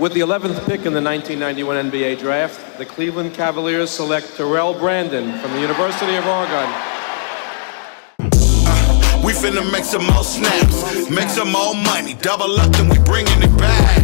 With the 11th pick in the 1991 NBA Draft, the Cleveland Cavaliers select Terrell Brandon from the University of Oregon. We finna make some more snaps, make some more money, double up, then we bringing it back.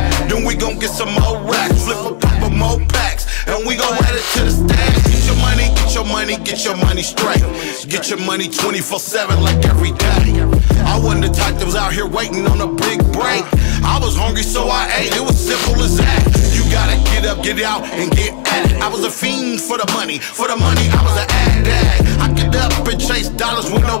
Then we gon' get some more racks, flip a couple more packs, and we gon' head it to the stash. Get your money, get your money, get your money straight. Get your money 24/7 like every day. I wasn't the type that was out here waiting on a big break. I was hungry, so I ate. It was simple as that. You gotta get up, get out, and get at it. I was a fiend for the money. For the money, I was an addict. I get up and chase dollars with no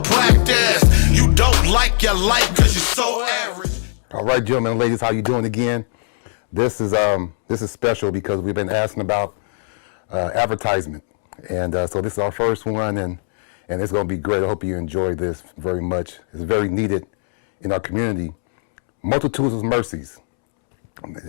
practice. You don't like your life because you're so average. All right, gentlemen and ladies, how you doing again? This is special because we've been asking about advertisement, and so this is our first one, and it's going to be great. I hope you enjoy this very much. It's very needed in our community. Multitudes of Mercies,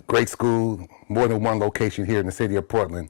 great school, more than one location here in the city of Portland,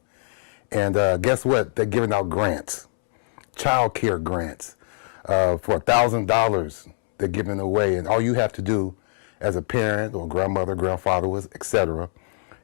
and guess what? They're giving out grants, child care grants, for $1,000. They're giving away, and all you have to do as a parent or grandmother, grandfather, etc.,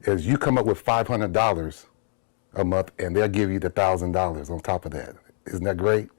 is you come up with $500 a month, and they'll give you the $1,000 on top of that. Isn't that great?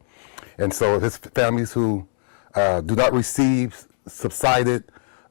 And so his families who do not receive subsidized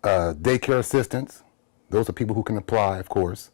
daycare assistance, those are people who can apply, of course.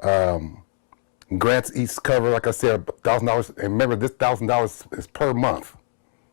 Grants each cover, like I said, $1,000. And remember, this $1,000 is per month.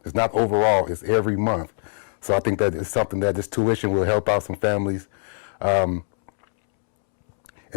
It's not overall, it's every month. So I think that is something that this tuition will help out some families and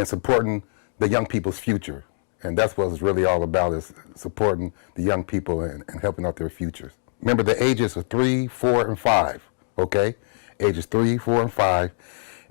supporting the young people's future. And that's what it's really all about, is supporting the young people and helping out their futures. Remember, the ages are 3, 4, and 5, okay? Ages 3, 4, and 5.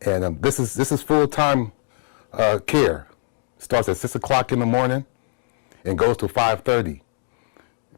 And this is full-time care. Starts at 6 o'clock in the morning and goes to 5:30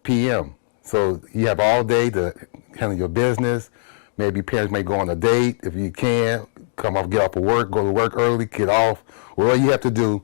p.m. So you have all day to handle your business. Maybe parents may go on a date if you can. Get off of work, go to work early, get off. Well, all you have to do,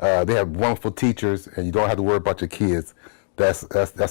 they have wonderful teachers, and you don't have to worry about your kids. That's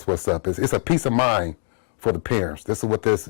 what's up. It's a peace of mind for the parents. This is what this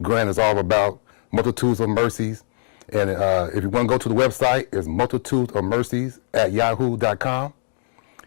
grant is all about. Multitudes of Mercies. And if you want to go to the website, it's multitudesofmercies@yahoo.com.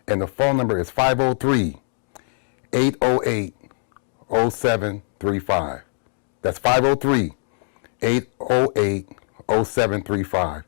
And the phone number is 503-808-0735. That's 503-808-0735.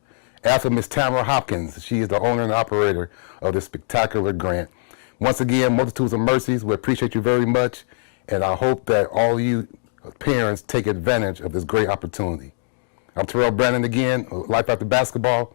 Ask for Miss Tamara Hopkins. She is the owner and operator of this spectacular grant. Once again, Multitudes of Mercies, we appreciate you very much. And I hope that all you parents take advantage of this great opportunity. I'm Terrell Brandon again, Life After Basketball,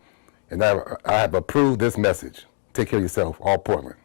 and I have approved this message. Take care of yourself, all Portland.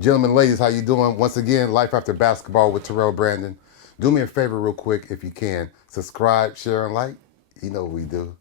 Gentlemen, ladies, how you doing? Once again, Life After Basketball with Terrell Brandon. Do me a favor real quick if you can. Subscribe, share, and like. You know what we do.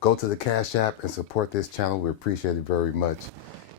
Go to the Cash App and support this channel. We appreciate it very much.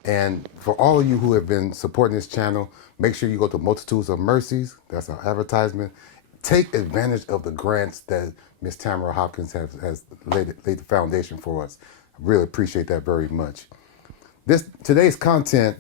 And for all of you who have been supporting this channel, make sure you go to Multitudes of Mercies. That's our advertisement. Take advantage of the grants that Miss Tamara Hopkins has laid the foundation for us. I really appreciate that very much. Today's content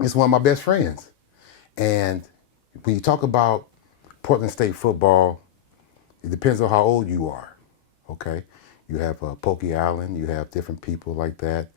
is one of my best friends. And when you talk about Portland State football, it depends on how old you are, okay? You have Pokey Allen, you have different people like that.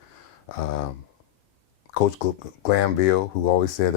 Coach Glanville, who always said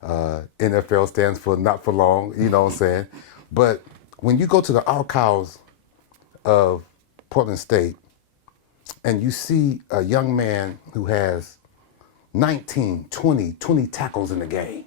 NFL stands for not for long, you know what I'm saying? But when you go to the archives of Portland State and you see a young man who has 19, 20 tackles in the game,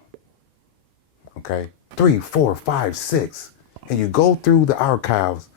okay? 3, 4, 5, 6, and you go through the archives,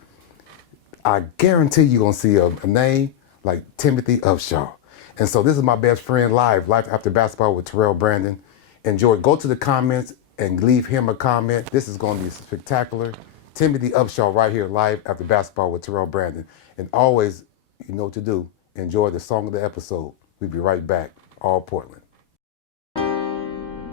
I guarantee you're gonna see a name like Timothy Upshaw. And so this is my best friend live, Life After Basketball with Terrell Brandon. Enjoy, go to the comments and leave him a comment. This is gonna be spectacular. Timothy Upshaw right here, Live After Basketball with Terrell Brandon. And always, you know what to do, enjoy the song of the episode. We'll be right back. All Portland.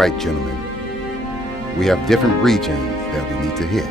right, gentlemen. We have different regions that we need to hit.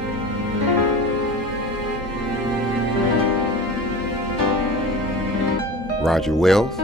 Roger Wells,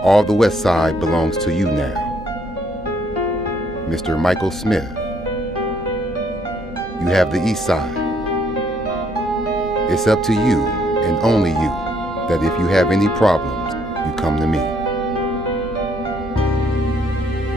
all the West Side belongs to you now. Mr. Michael Smith, you have the East Side. It's up to you and only you that if you have any problems, you come to me.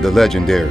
The legendary,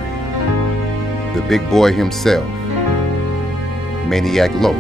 the big boy himself, Maniac Loc.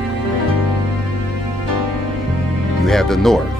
You have the North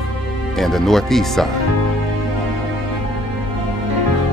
and the Northeast side.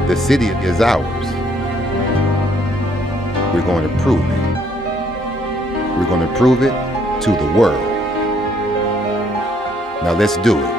The city is ours. We're going to prove it. We're going to prove it to the world. Now let's do it.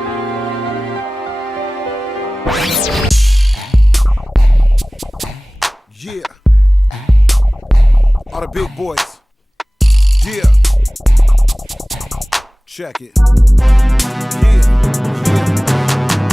Yeah. All the big boys. Yeah. Check it. Yeah.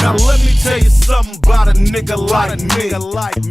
Now let me tell you something about a nigga like me.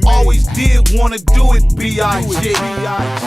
Always did wanna do it B.I.G.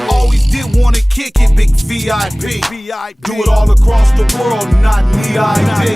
Always did wanna kick it big VIP. Do it all across the world, not me-I-D.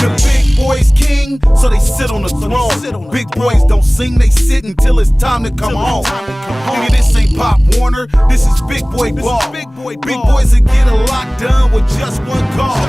The big boys king, so they sit on the throne. Big boys don't sing, they sit until it's time to come home. Nigga, this ain't Pop Warner, this is big boy ball. Big boys that get a lot done with just one call.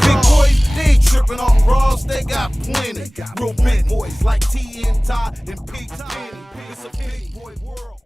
Big boys, they ain't tripping off bras, they got plenty. Real big boys like T and Ty and Pete Penny. It's a big boy world.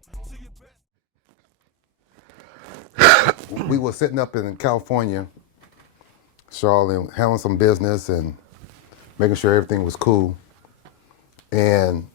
We were sitting up in California, Charlotte, handling some business and making sure everything was cool. And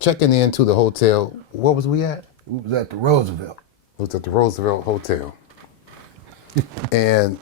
checking into the hotel, what was we at? We was at the Roosevelt. It was at the Roosevelt Hotel. And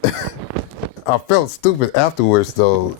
I felt stupid afterwards though,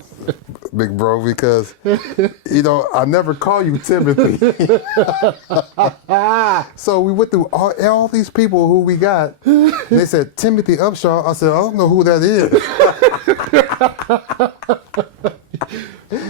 big bro, because, you know, I never call you Timothy. So we went through all these people who we got. They said, Timothy Upshaw. I said, I don't know who that is.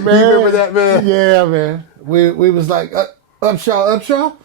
Man, you remember that, man? Yeah, man. We was like, Upshaw?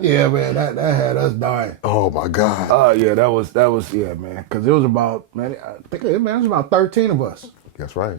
Yeah, man, that had us dying. Oh my God. Oh yeah, that was yeah, man. Cause it was about it was about 13 of us. That's right.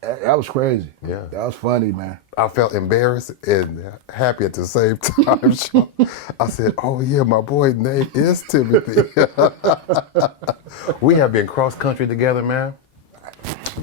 That was crazy. Yeah. That was funny, man. I felt embarrassed and happy at the same time. I said, oh yeah, my boy's name is Timothy. We have been cross country together, man.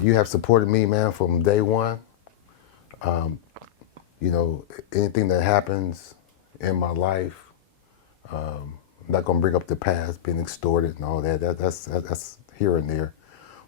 You have supported me, man, from day one. You know, anything that happens in my life, I'm not gonna bring up the past, being extorted and all that. That's here and there.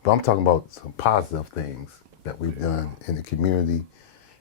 But I'm talking about some positive things that we've done in the community,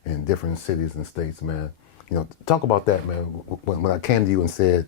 in different cities and states, man. You know, talk about that, man. When I came to you and said,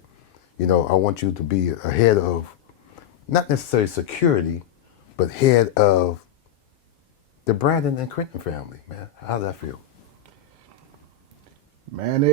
you know, I want you to be ahead of, not necessarily security, but head of the Brandon and Clinton family, man. How does that feel? Man,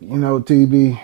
you know, TeeBee,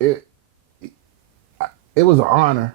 it was an honor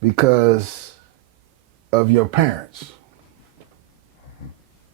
because of your parents.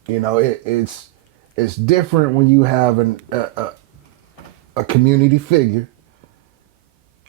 You know, it's different when you have a community figure,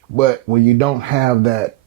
but when you don't have that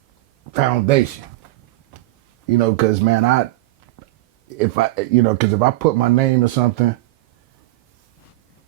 foundation, you know, because man, if I put my name to something,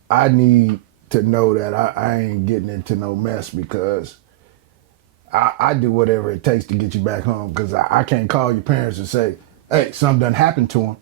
I need to know that I ain't getting into no mess, because I do whatever it takes to get you back home, because I can't call your parents and say, hey, something done happened to him.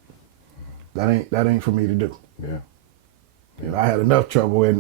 That ain't for me to do. Yeah. You know, I had enough trouble in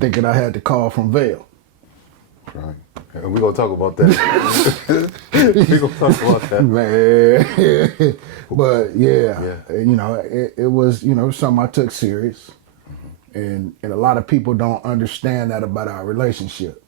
thinking I had to call from Vail. Right. And we're going to talk about that. We're going to talk about that. Man. But yeah, you know, it was, you know, something I took serious. And a lot of people don't understand that about our relationship.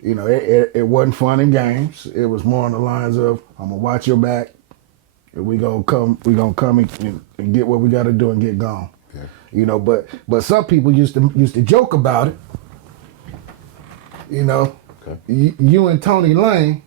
You know, it wasn't fun and games. It was more on the lines of, I'm gonna watch your back, and we gonna come and get what we gotta do and get gone. Yeah. You know, but some people used to joke about it. You know, okay. You and Tony Lane,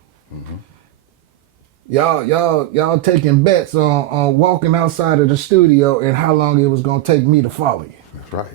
y'all taking bets on walking outside of the studio and how long it was gonna take me to follow you. That's right.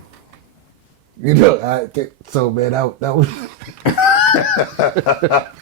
You know, so man, that was.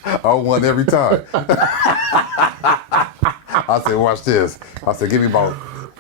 I won every time. I said, watch this. I said, give me about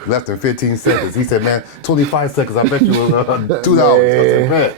less than 15 seconds. He said, man, 25 seconds. I bet you was $2. I said, man.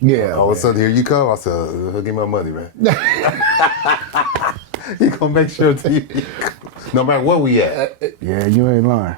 Yeah. All of a sudden, here you come. I said, give me my money, man. He gonna make sure no matter where we at. Yeah, you ain't lying.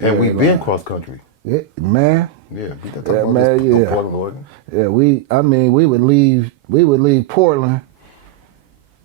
And we been cross country. Yeah, man. Yeah, man. Portland, Oregon. Yeah, we would leave Portland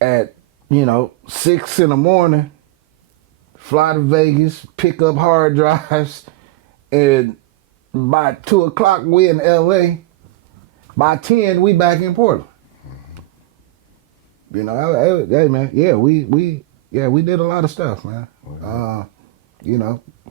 at 6 in the morning, fly to Vegas, pick up hard drives, and by 2 o'clock we in LA. By 10 we back in Portland. Hey man, we did a lot of stuff, man.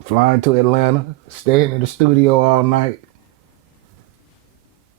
Flying to Atlanta, staying in the studio all night.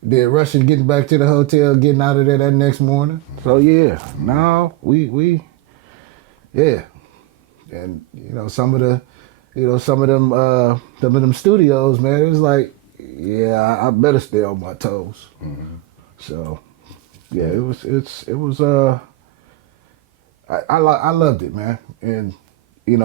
Then rushing, getting back to the hotel, getting out of there that next morning. So yeah, no, we and some of them studios, man, it was like, yeah, I better stay on my toes. Mm-hmm. So yeah, it was I loved it, man, and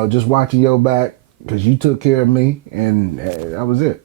just watching your back because you took care of me, and that was it.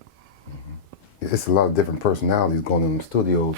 It's a lot of different personalities going in the studios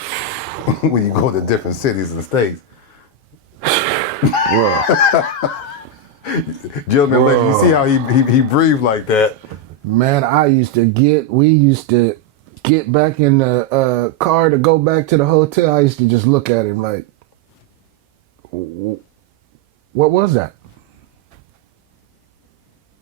when you go to different cities and states. Jill, man, you see how he breathed like that? Man, we used to get back in the car to go back to the hotel. I used to just look at him like, what was that?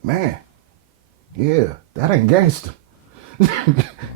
Man, yeah, that ain't gangster.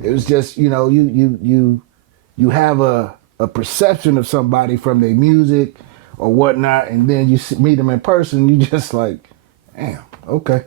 It was just, you have a perception of somebody from their music or whatnot, and then you meet them in person, you just like, damn, okay.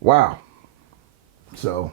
Wow. So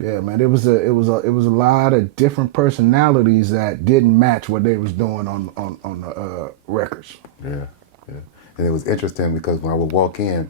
yeah, man, it was a lot of different personalities that didn't match what they was doing on the records. Yeah. And it was interesting because when I would walk in,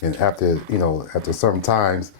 and after some times,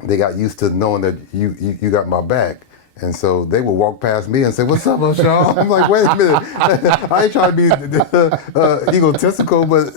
they got used to knowing that you got my back. And so they would walk past me and say, "What's up, Upshaw?" I'm like, "Wait a minute, I ain't trying to be egotistical, but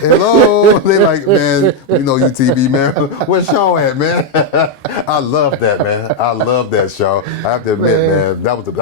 hello." They like, "Man, we know you, TeeBee, man. Where's Shaw at, man?" I love that, man. I love that, Shaw. I have to admit, man, that was the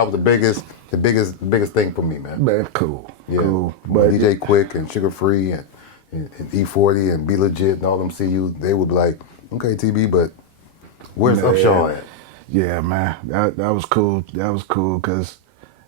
biggest thing for me, man. Man, cool. Yeah. Cool. But DJ Quick and Sugar Free and E40 and Be Legit and all them see you, they would be like, "Okay, TeeBee, but where's Upshaw at?" Yeah, man, that was cool. That was cool because,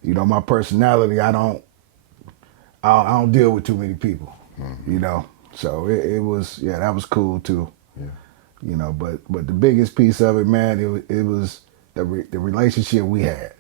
my personality, I don't deal with too many people, So it was, that was cool too. Yeah. But the biggest piece of it, man, it was the relationship we had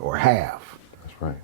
or have. That's right.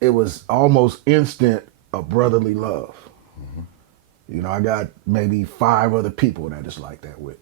It was almost instant a brotherly love. Mm-hmm. I got maybe 5 other people that it's like that with.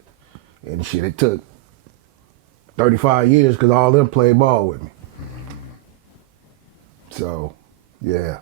And shit, it took 35 years because all them played ball with me. Mm-hmm. So, yeah.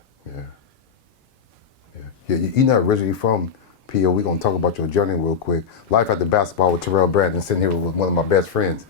You're not originally from P.O. We're going to talk about your journey real quick. Life after basketball with Terrell Brandon, sitting here with one of my best friends.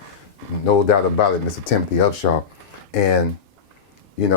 No doubt about it, Mr. Timothy Upshaw. And, you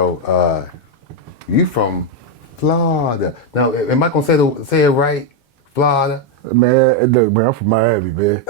from Florida. Now, am I going to say it right? Florida? Man, look, man, I'm from Miami, man.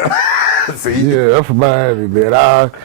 See? Yeah, I'm from Miami, man.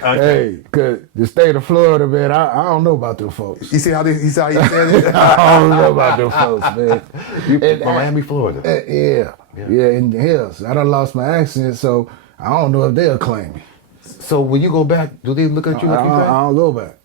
Hey, cause the state of Florida, man, I don't know about them folks. You see how he said it? I don't know about them folks, man. You from Miami, Florida? Yeah, in the hills. I done lost my accent, so I don't know if they'll claim me. So when you go back, do they look at you like you back? I don't go back.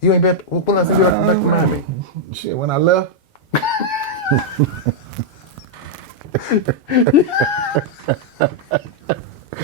You ain't back? When I said you back to Miami? Shit, when I left.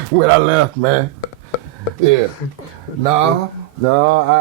When I left, man. Yeah. No.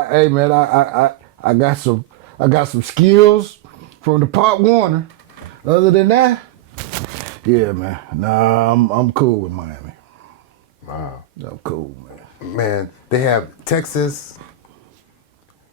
Hey, man. I got some skills from the Pop Warner. Other than that, yeah, man. Nah, I'm cool with Miami. Wow. I'm cool, man. Man, they have Texas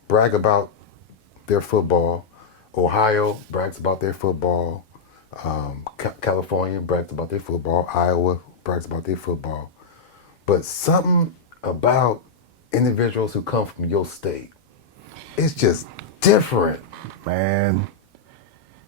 brag about their football. Ohio brags about their football. California brags about their football. Iowa brags about their football. But something about individuals who come from your state, it's just different. Man,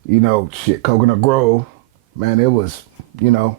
you know, shit, Coconut Grove, man, it was, you know,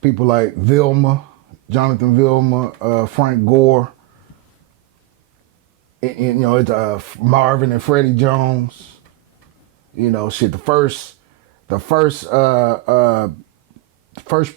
people like Vilma, Jonathan Vilma, Frank Gore, you know, it's Marvin and Freddie Jones. You know, shit, the first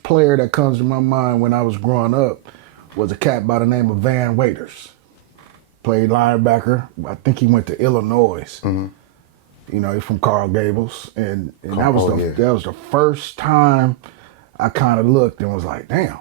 player that comes to my mind when I was growing up was a cat by the name of Van Waiters. Played linebacker. I think he went to Illinois. Mm-hmm. You know, he's from Coral Gables, and that yeah. was the first time I kind of looked and was like, damn.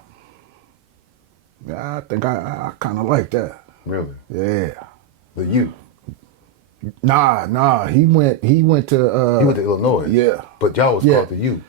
Yeah, I think I kind of like that. Really? Yeah. The U. Nah. He went to. He went to Illinois. Yeah. But y'all was called the U.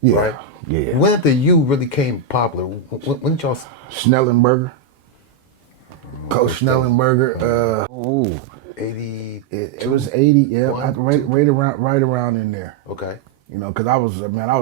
Yeah. Right? Yeah. When did the U really came popular? When did y'all? Schnellenberger. Coach Schnellenberger. 80. It was 80. Yeah, right around in there. Okay. You know, because I was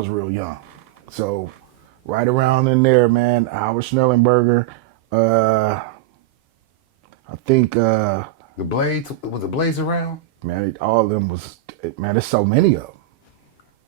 real young, so right around in there, man. Howard Schnellenberger. I think. The Blades, was the Blades around? Man, all of them was. Man, there's so many of them.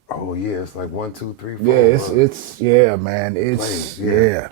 Oh yeah, it's like 1, 2, 3, 4. Yeah, it's yeah, man. It's Blades, yeah.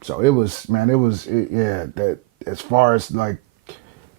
So it was, man. Yeah. That as far as like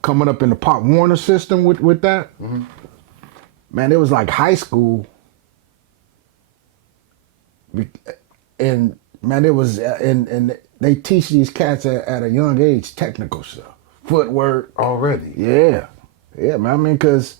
coming up in the Pop Warner system with that, mm-hmm. man, it was like high school. And man, it was and they teach these cats at a young age technical stuff, footwork Already. Yeah, man. I mean, because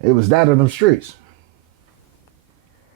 it was that of them streets.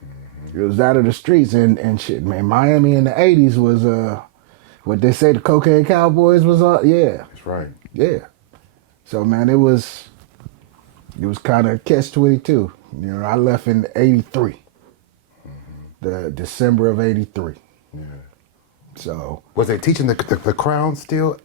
Mm-hmm. It was out of the streets and shit, man. Miami in the 80s was what they say the Cocaine Cowboys was yeah. That's right. Yeah. So man, it was kind of catch-22. You know, I left in 83. Mm-hmm. The December of 83. Yeah. So was they teaching the Crown still?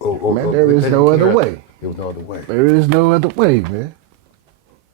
Man, there is no other way. There was no other way. There is no other way, man.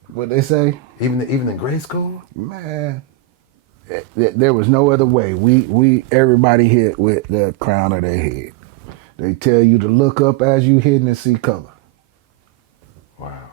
What they say? Even in grade school? Man, there was no other way. Everybody hit with the crown of their head. They tell you to look up as you hit and see color. Wow.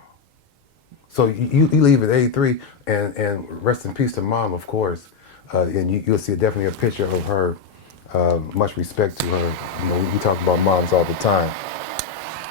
So you leave at 83, and rest in peace to Mom, of course. And you'll see definitely a picture of her. Much respect to her. You know, we talk about moms all the time.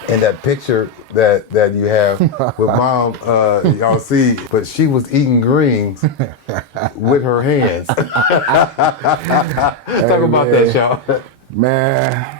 And that picture that you have with Mom, y'all see, but she was eating greens with her hands. Talk about that, y'all. Man,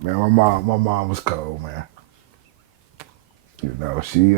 my mom was cold, man. You know, she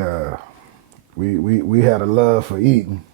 we had a love for eating,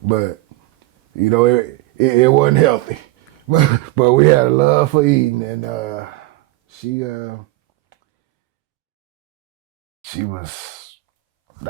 but you know it wasn't healthy. But we had a love for eating, and that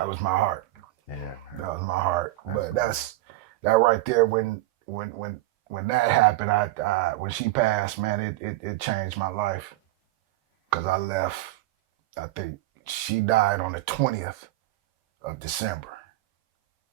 was my heart. Yeah, that was my heart. But that right there when that happened, when she passed, man, it changed my life. Cause I left. I think she died on the 20th of December,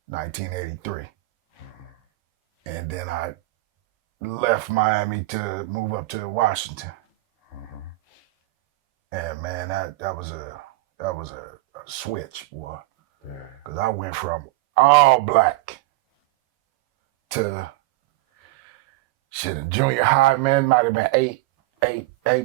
1983, and then I left Miami to move up to Washington. And man, that was a switch, boy. Yeah. Cause I went from all black to shit in junior high, man, might have been eight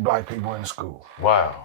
black people in the school. Wow.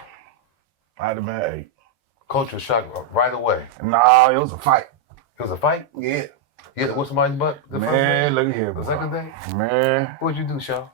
Might have been 8. Culture shock right away. No, it was a fight. It was a fight? Yeah. You had to whip somebody's butt? Man, look at here, the boy. second day? Man. What'd you do, Shaw?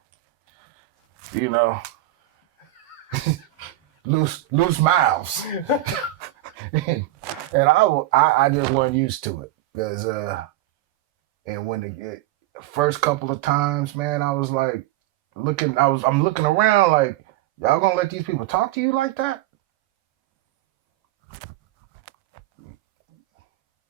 You know, loose mouths. And I just wasn't used to it. Because, and when the first couple of times, man, I was like, I'm looking around like, y'all gonna let these people talk to you like that?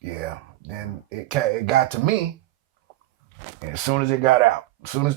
Yeah. Then it got to me, and as soon as it got out, as soon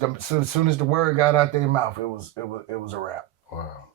as the word got out their mouth, it was a wrap. Wow.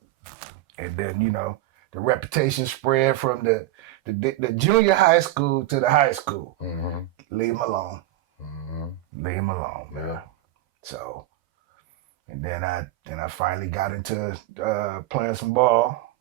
And then, you know, the reputation spread from the junior high school to the high school. Leave him alone. Leave him alone, man. Yeah. So, and then I finally got into playing some ball.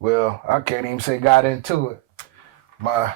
Well, I can't even say got into it. My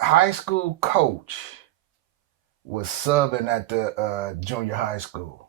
high school coach was subbing at the junior high school.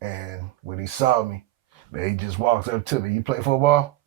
And when he saw me, man, he just walks up to me. You play football?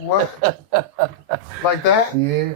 What? Like that? Yeah.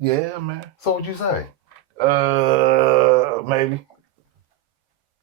Yeah, man. So what'd you say? Maybe.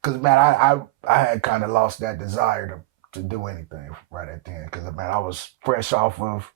Cause man, I had kind of lost that desire to do anything right at then. Cause man, I was fresh off of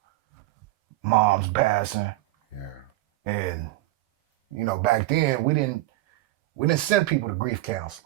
mom's passing. Yeah. And you know, back then we didn't send people to grief counseling.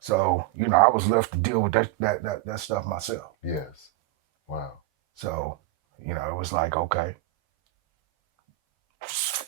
So, you know, I was left to deal with that stuff myself. Yes. Wow. So, you know, it was like, okay.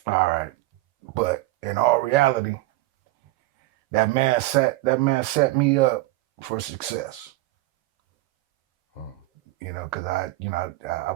All right. But in all reality, that man set me up for success. You know, because I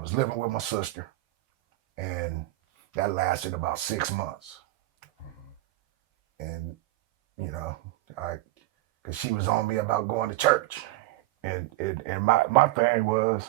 was living with my sister, and that lasted about 6 months. And, you know, because she was on me about going to church. And my thing was,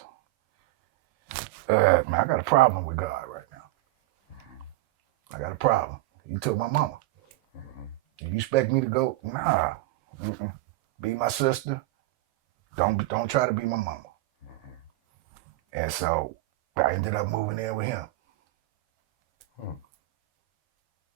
man, I got a problem with God right now. I got a problem. You took my mama. You expect me to go? Nah. Be my sister. Don't try to be my mama. And so I ended up moving in with him.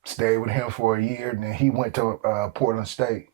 Stayed with him for a year, and then he went to Portland State.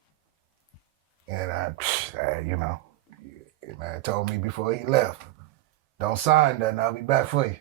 And I you know, man told me before he left, don't sign nothing, I'll be back for you.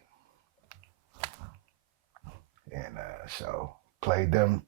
And so played them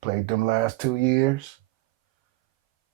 last 2 years.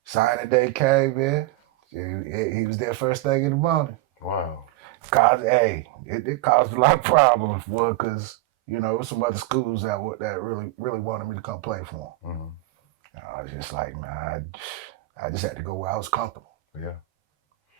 Signing day came in. He was there first thing in the morning. Wow. It caused a lot of problems, because you know, there was some other schools that really wanted me to come play for them. I was just like, man, I just had to go where I was comfortable. Yeah.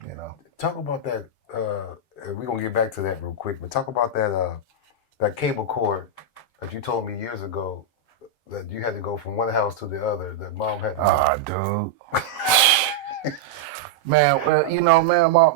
You know. Talk about that. We're gonna get back to that real quick, but talk about that cable cord that you told me years ago that you had to go from one house to the other. That mom had. Dude. Man, well, you know, man, my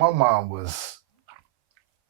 mom was.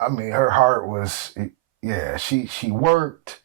I mean, her heart was. Yeah, she worked,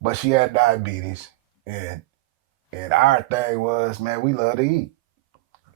but she had diabetes, and our thing was, man, we love to eat.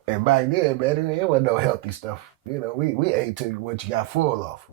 And back then, man, it wasn't no healthy stuff. You know, we ate to what you got full of.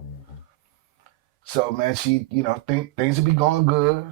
So, man, she, you know, things would be going good.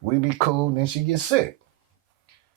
We'd be cool, and then she get sick.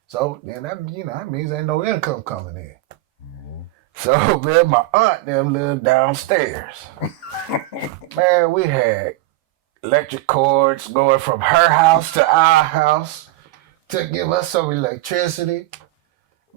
So, then that, you know, that means ain't no income coming in. So, man, my aunt them lived downstairs. Man, we had electric cords going from her house to our house to give us some electricity.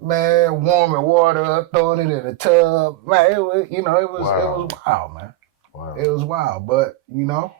Man, warming water up, throwing it in the tub. Man, it was wild, man. Wow. It was wild, but you know,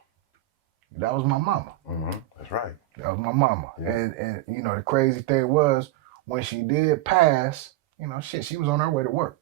that was my mama. That's right. That was my mama. Yeah. And you know, the crazy thing was, when she did pass, you know, she was on her way to work.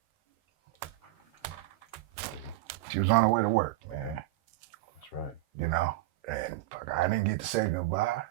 She was on her way to work, man. That's right. You know, and I didn't get to say goodbye.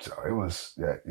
So it was that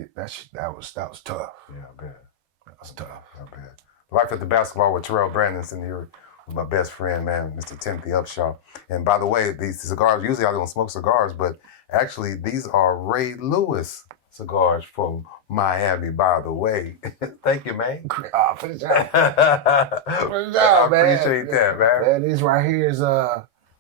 was tough. Yeah, I bet. That was tough. I bet. Life at the Basketball with Terrell Brandon sitting here with my best friend, man, Mr. Timothy Upshaw. And by the way, these cigars, usually I don't smoke cigars, but actually these are Ray Lewis cigars from Miami, by the way. Thank you, man. For the job. For the I job, man. appreciate that, man. This right here is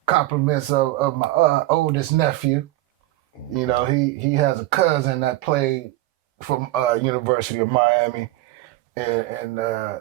compliments of my oldest nephew. You know, he has a cousin that played from University of Miami, and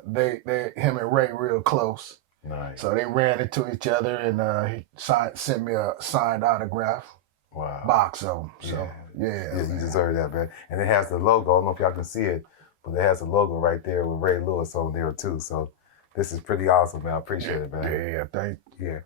they him and Ray real close. Nice. So they ran into each other, and he sent me a signed autograph box of them. So yeah, you deserve that, man. And it has the logo. I don't know if y'all can see it, but it has the logo right there with Ray Lewis on there too. So this is pretty awesome, man. I appreciate it, man. Yeah, thank you. Yeah.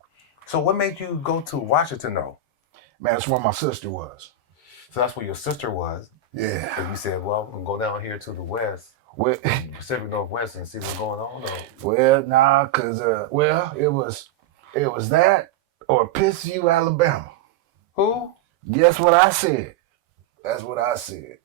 So what made you go to Washington though? Man, that's where my sister was. So that's where your sister was. Yeah. And you said, well, I'm going to go down here to the west, Well, Pacific Northwest, and see what's going on. nah, cause it was that or Pittsview, Alabama. Who? Guess what I said? That's what I said.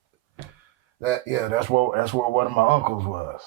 That's where one of my uncles was.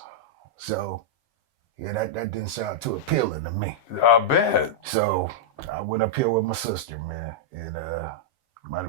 So yeah, that didn't sound too appealing to me. I bet. So I went up here with my sister, man, and might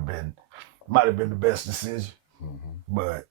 have been the best decision. Mm-hmm. But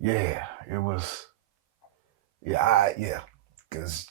yeah, it was. Cause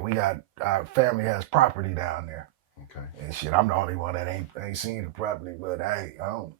we got our family has property down there. Okay. And shit, I'm the only one that ain't seen the property, but I don't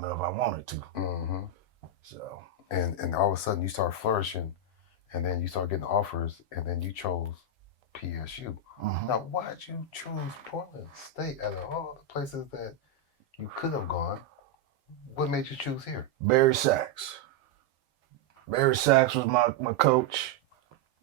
know if I wanted to. Mm-hmm. So and all of a sudden you start flourishing, and then you start getting offers, and then you chose PSU. mm-hmm. Now, why'd you choose Portland State out of all the places that you could have gone? What made you choose here? Barry Sachs. Barry Sachs was my coach.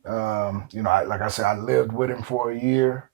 Like I said, I lived with him for a year,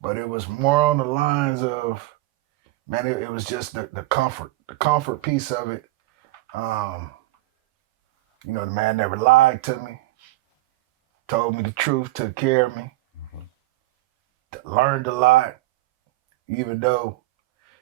but it was more on the lines of, man, it was just the comfort piece of it. The man never lied to me, told me the truth, took care of me, learned a lot, even though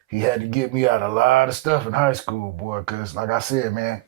he had to get me out a lot of stuff in high school, boy, because like I said, man,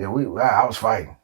I was fighting.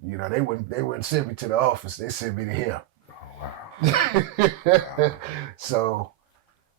They wouldn't send me to the office, they sent me to him. Oh, wow. So,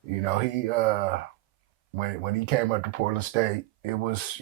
he when he came up to Portland State, it was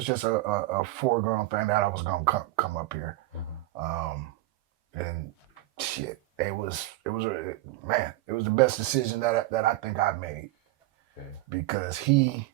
just a foregone thing that I was gonna come up here. Mm-hmm. And shit, it was the best decision that I think I made. Yeah. Because he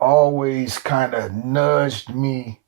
always kind of nudged me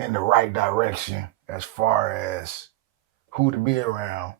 in the right direction as far as who to be around,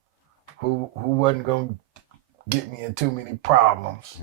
who wasn't gonna get me in too many problems,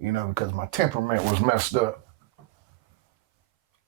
because my temperament was messed up,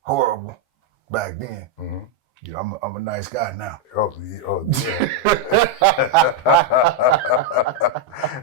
horrible back then. Mm-hmm. I'm a nice guy now. Oh yeah.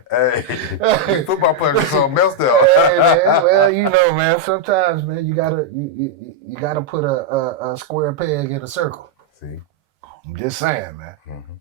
Hey, football players are so messed up. Hey man, well, man, sometimes, man, you gotta put a square peg in a circle. See, I'm just saying, man. Mm-hmm.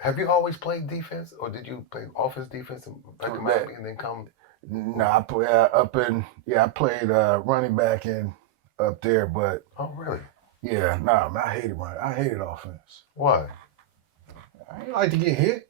Have you always played defense, or did you play offense, defense, back in Miami, and then come? No, I play I played running back up there, but Oh, really? yeah, man, I hated running. I hated offense. Why? I didn't like to get hit.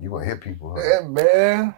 You want to hit people, huh? Yeah, man.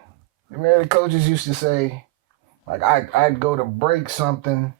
The coaches used to say, like, I'd go to break something,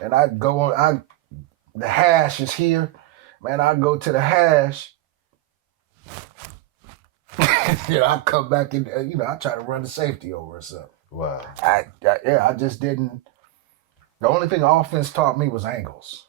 and I'd go on. The hash is here, man. I'd go to the hash. I'd come back and I try to run the safety over or something. Wow. I just didn't. The only thing offense taught me was angles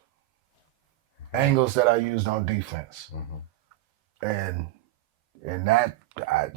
that I used on defense, and that I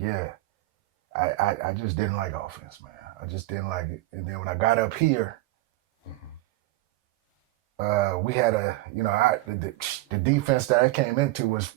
just didn't like offense, man. I just didn't like it. And then when I got up here, we had the defense that I came into was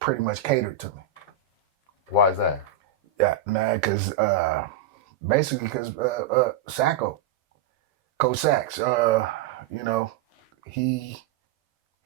pretty much catered to me. Why is that? Yeah, man, because Sacco, Coach Sachs, he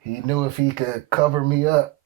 knew if he could cover me up,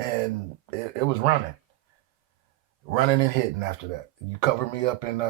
and it was running and hitting after that. You cover me up and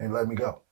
let me go.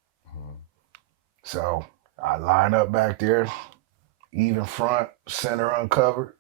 So I line up back there, even front, center uncovered.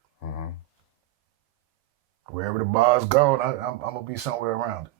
Wherever the ball's going, I'm gonna be somewhere around it.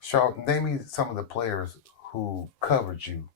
Shaw, name me some of the players who covered you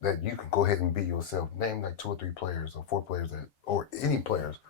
that you can go ahead and be yourself. Name like 2 or 3 players or 4 players or any players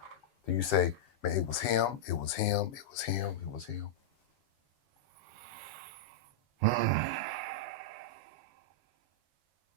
that you say, man, it was him, it was him, it was him, it was him.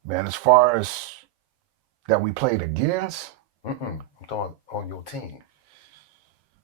Man, as far as that we played against, I'm talking on your team.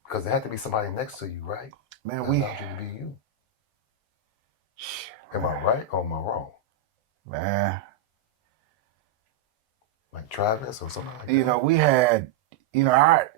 Because there had to be somebody next to you, right? Man, that we allowed you to be you. Am I right or am I wrong? Man. Like Travis or something like that? We had, our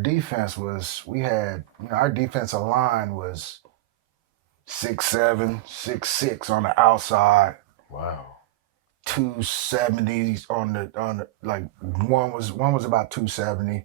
defense was, our defensive line was 6'7", 6'6" on the outside. Wow. 270s on the like one was about 270,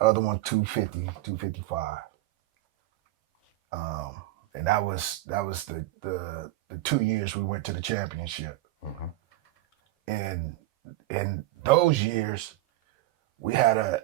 other one 250, 255. And that was the 2 years we went to the championship. And in those years, we had I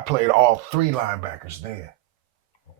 played all three linebackers then.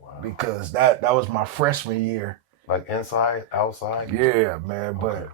Wow. Because that was my freshman year. Like inside, outside? Yeah, man. But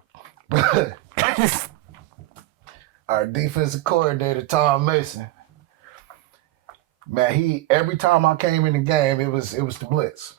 our defensive coordinator, Tom Mason, man, every time I came in the game, it was the blitz.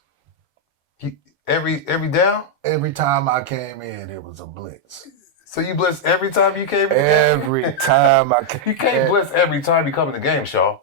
Every down? Every time I came in, it was a blitz. So you blitz every time you came in the game? Every time I came. You can't blitz every time you come in the game, Shaw.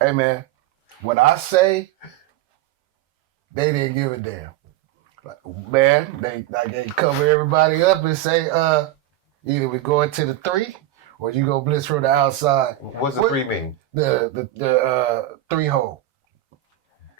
Hey, man, when I say they didn't give a damn, man, they cover everybody up and say, either we go into the 3 or you go blitz from the outside. What's the 3 mean? The 3 hole.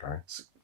Okay.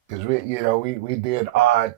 Because we did odd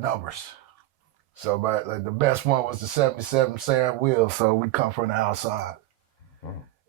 numbers. So, but like, the best one was the 77 Sam Will, so we come from the outside.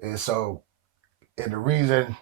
And so, and the reason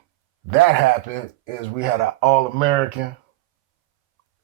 that happened is we had an All-American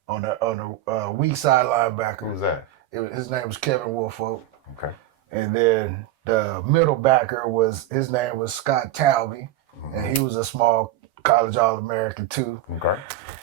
on the weak side linebacker. Who was that? His name was Kevin Woolfolk. Okay. And then the middle backer his name was Scott Talby, and he was a small college All-American too. Okay.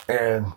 And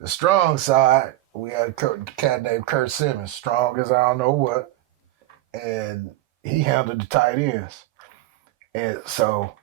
the strong side, we had a cat named Kurt Simmons, strong as I don't know what, and he handled the tight ends. And so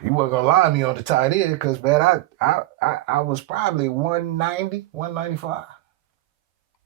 he wasn't gonna line me on the tight end because, man, I was probably 190, 195.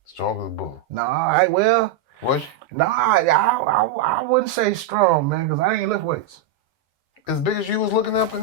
Strong as a bull. Was you? I wouldn't say strong, man, because I ain't lift weights. As big as you was looking up in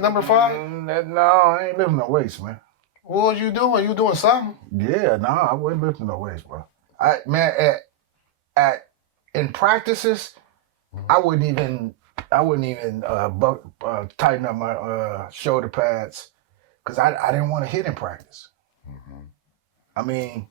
number 5? No, I ain't lifting no weights, man. What was you doing? You doing something? Yeah, I wasn't lifting no weights, bro. In practices, I wouldn't even tighten up my shoulder pads because I didn't want to hit in practice. I mean,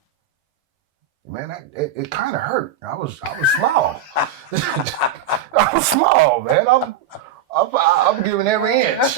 man, it kind of hurt. I was small. I was small, man. I'm giving every inch.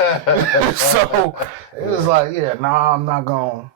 So it was like, yeah, I'm not gonna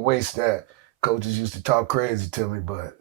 waste that. Coaches used to talk crazy to me, but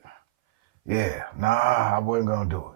yeah, I wasn't gonna do it.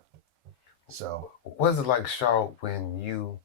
So what's it like, Shaw, when you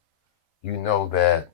know that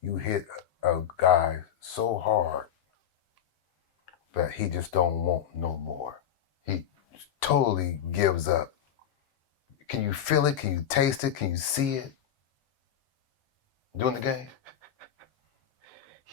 you hit a guy so hard that he just don't want no more? He totally gives up. Can you feel it? Can you taste it? Can you see it during the game?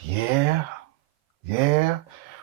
Yeah.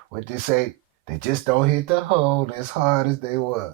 What they say, they just don't hit the hole as hard as they was.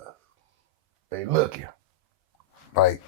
They looking. Like,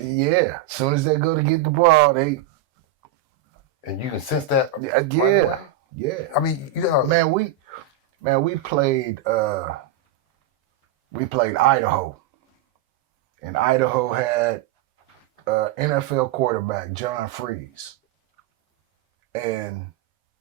yeah. As soon as they go to get the ball, they. And you can sense that. Yeah. I mean, we played Idaho. And Idaho had NFL quarterback John Freeze. And,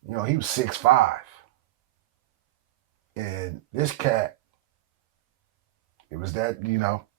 he was 6'5". And this cat, it was that,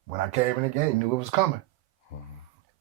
when I came in the game, knew it was coming.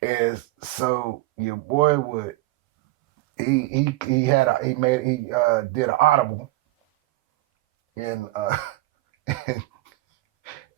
And so your boy he did an audible. And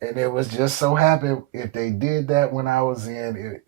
and it was just so happened if they did that when I was in,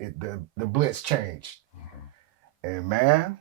the blitz changed. And man,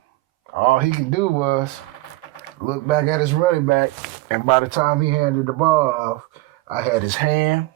all he could do was look back at his running back, and by the time he handed the ball off, I had his hand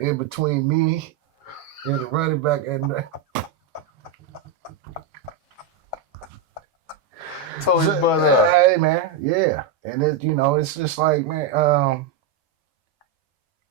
in between me and the running back and so his brother. Hey man, yeah. And it's just like, man,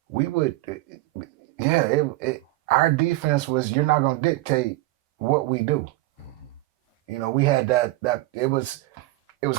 we would, our defense was, you're not going to dictate what we do. We had that it was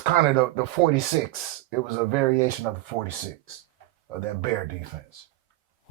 kind of the 46. It was a variation of the 46 of that Bear defense.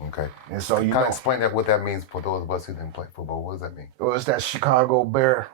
Okay. And so kind of explain what that means for those of us who didn't play football. What does that mean? It was that Chicago Bear,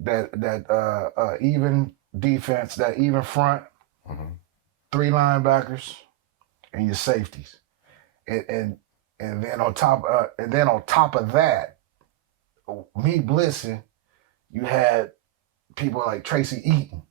that even defense, that even front, 3 linebackers, and your safeties, and then on top of that, me blitzing, you had people like Tracy Eaton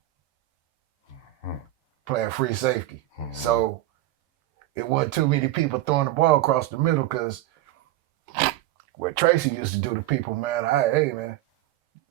playing free safety. So it wasn't too many people throwing the ball across the middle because what Tracy used to do to people, man, hey man,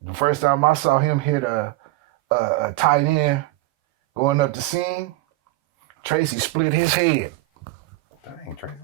the first time I saw him hit a tight end going up the seam, Tracy split his head. Dang, Tracy.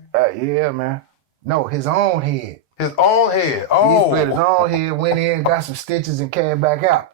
Yeah, man. No, his own head. His own head. He Oh. split his own head, went in, got some stitches, and came back out.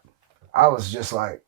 I was just like,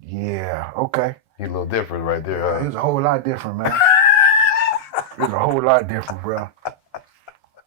yeah, okay. He's a little different right there, It huh? was a whole lot different, man. It was a whole lot different, bro.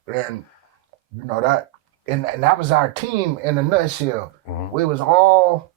And you know that, and that was our team in a nutshell. We was all,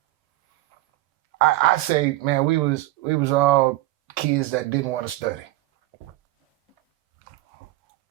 I say, man, we was all kids that didn't want to study.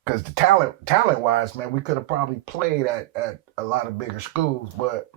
Because the talent wise, man, we could have probably played at a lot of bigger schools, but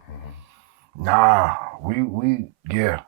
nah, we yeah.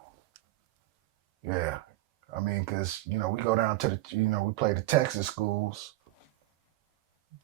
I mean, because we go down to we play the Texas schools.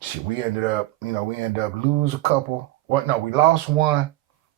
Shit, we ended up lose a couple. Well, no, we lost one,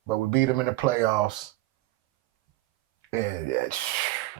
but we beat them in the playoffs. And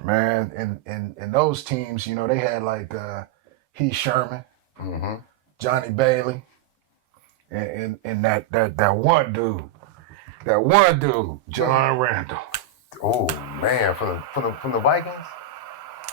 man, and those teams, they had like Heath Sherman, Johnny Bailey, and that one dude, John Randall. Oh man, from the Vikings.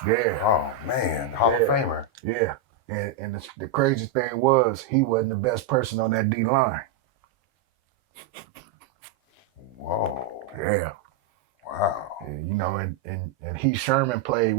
Yeah. Oh man, Hall of Famer. Yeah. And the crazy thing was he wasn't the best person on that D line. Whoa. Yeah. Wow. And, and Heath Sherman played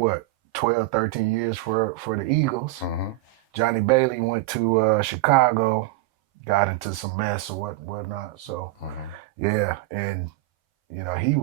12, 13 years for the Eagles. Johnny Bailey went to Chicago, got into some mess or whatnot. So yeah, and he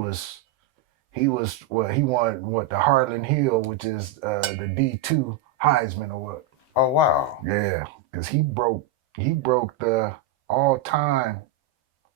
won the Harlan Hill, which is the D2 Heisman or what. Oh wow. Yeah, because he broke the all-time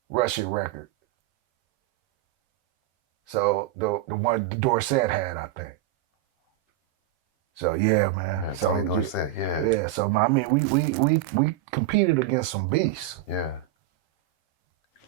rushing record. So the one Dorsett had, I think. So yeah, man. Yeah, So Tony Dorsett, yeah. Yeah. So I mean, we competed against some beasts. Yeah.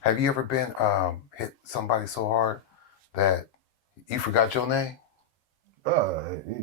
Have you ever been hit somebody so hard that you forgot your name?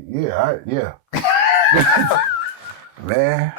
Yeah. Man.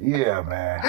Yeah, man.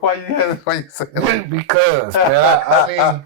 Why you say that? Because, man,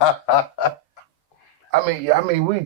I mean,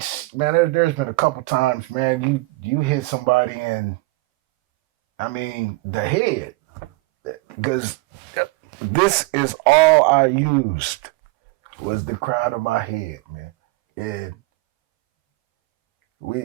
there's been a couple times, man, you hit somebody in, the head, because this is all I used was the crown of my head, man, and we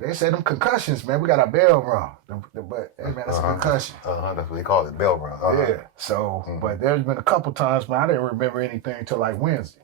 they said them concussions, man. We got our bell rung, but hey, man, that's a concussion. That's what they call it, bell rung. Yeah. So, but there's been a couple times, man. I didn't remember anything until like Wednesday.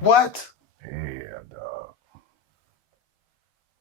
What? Yeah, dog.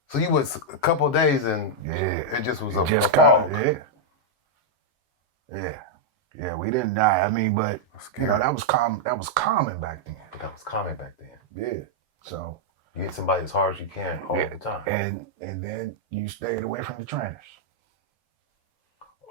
So you was a couple of days and it just was a fog. Yeah. We didn't die. I mean, but that was common. That was common back then. But that was common back then. Yeah. So. You hit somebody as hard as you can all the time. And then you stayed away from the trainers.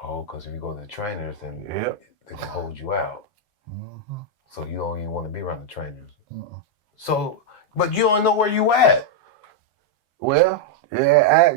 Oh, because if you go to the trainers, then they can hold you out. So you don't even want to be around the trainers. So, but you don't know where you at. Well, yeah,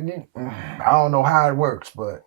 I don't know how it works, but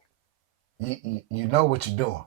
you know what you're doing.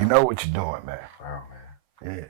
You know what you're doing, man. Wow, man. Yeah.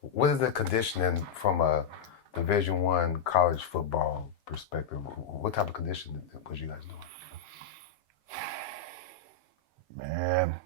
What is the conditioning from a Division I college football perspective? What type of conditioning was you guys doing? Man,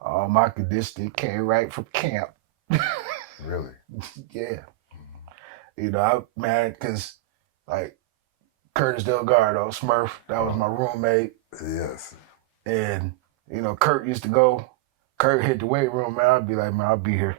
all my conditioning came right from camp. Really? Yeah. Because like Curtis Delgado, Smurf, that was my roommate. Yes. And, Kurt used to go, Kurt hit the weight room, man. I'd be like, man, I'll be here.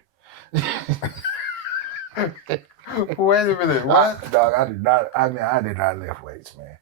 Wait a minute, what? Dog, I did not lift weights, man.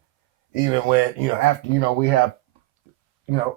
Even when, after, we have,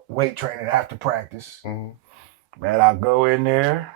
weight training after practice. Man, I'll go in there,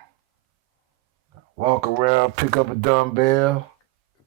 walk around, pick up a dumbbell.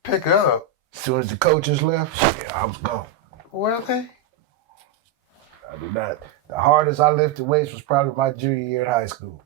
Pick up. As soon as the coaches left, shit, I was gone. Really? I did not. The hardest I lifted weights was probably my junior year in high school.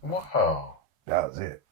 Wow. That was it.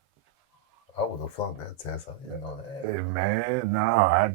I would have flunked that test. I didn't know that. Hey, man, no, I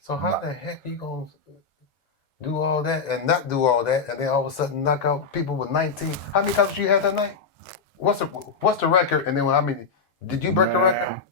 So how the heck you gonna do all that and not do all that, and then all of a sudden knock out people with 19? How many times you had that night? What's the record? And then how many? Did you break the record?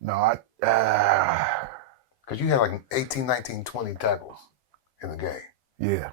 No, Because you had like 18, 19, 20 tackles in the game. yeah.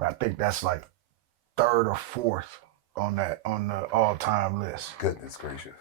I think that's like third or fourth on the all-time list. Goodness gracious.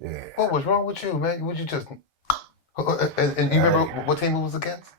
Yeah. What was wrong with you, man? Would you just... And you remember what team it was against?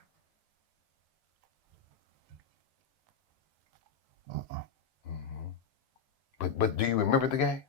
But do you remember the game?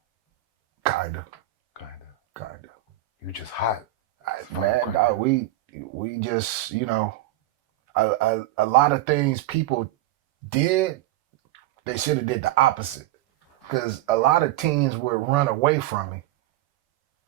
Kinda. You just hot. Man, we just, you know, a lot of things people did, they should have did the opposite. Because a lot of teams would run away from me.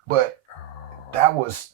But that was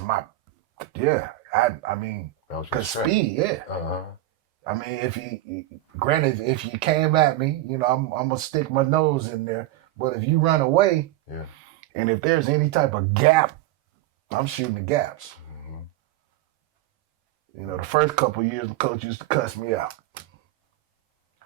my, yeah. I mean, because speed, yeah. Uh-huh. I mean, if you came at me, you know, I'm gonna stick my nose in there. But if you run away, Yeah. and if there's any type of gap, I'm shooting the gaps. You know, the first couple of years, the coach used to cuss me out.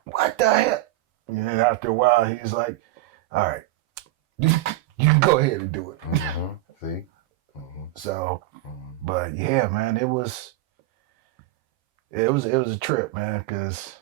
What the hell? And then after a while, he's like, all right, you can go ahead and do it. See? So, but yeah, man, it was a trip, man, because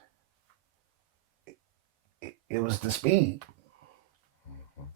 it was the speed.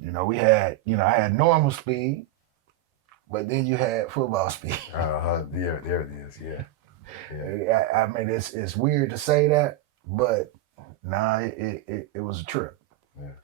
You know, I had normal speed, but then you had football speed. There it is, yeah. I mean, it's weird to say that, but nah, it was a trip. Yeah.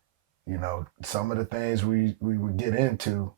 You know, some of the things we would get into,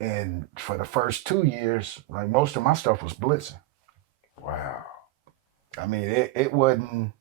and for the first 2 years, like most of my stuff was blitzing. Wow. I mean, it wasn't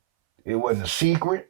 a secret.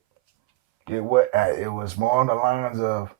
It was more on the lines of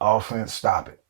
offense, stop it.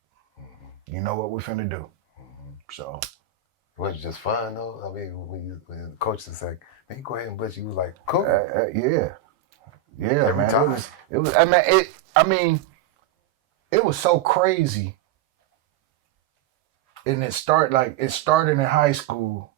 You know what we're finna do. So. Was it just fun though? I mean, when the coach was like, "Man, go ahead and blitz," you was like, "Cool." Yeah, Every man. time. It was. It was so crazy. And it started in high school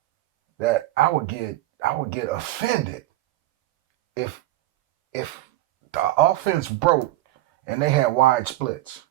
that I would get offended if the offense broke and they had wide splits.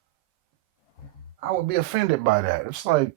I would be offended by that. It's like,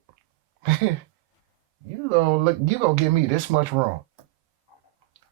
you gonna give me this much room.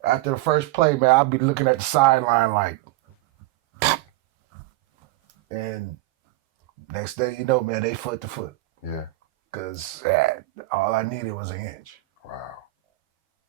After the first play, man, I'll be looking at the sideline like, and next thing you know, man, they foot to foot. Yeah. Because all I needed was an inch. Wow.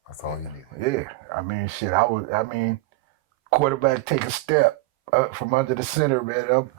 That's all you needed. Yeah. I mean, shit, quarterback take a step up from under the center, man.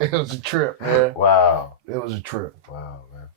It was a trip, man. Wow. It was a trip. Wow, man.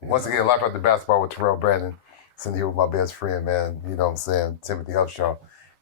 Once again, Life After Basketball with Terrell Brandon. Sitting here with my best friend, man. You know what I'm saying? Timothy Upshaw.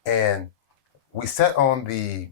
And we sat on the,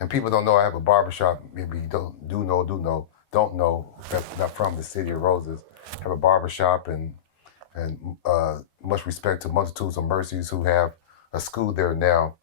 and people don't know I have a barbershop. Maybe you don't know, not from the City of Roses. I have a barbershop and much respect to Multitudes of Mercies who have a school there now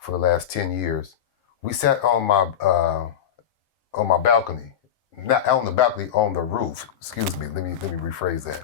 for the last 10 years. We sat on my balcony, not on the balcony, on the roof. Excuse me, let me rephrase that.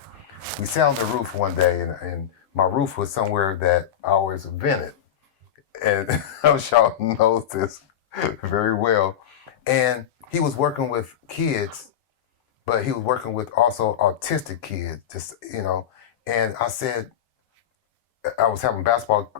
We sat on the roof one day, and my roof was somewhere that I always vented. And Upshaw knows this very well. And he was working with kids, but he was working with also autistic kids, just, you know. And I said, I was having basketball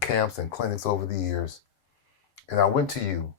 camps and clinics over the years, and I went to you,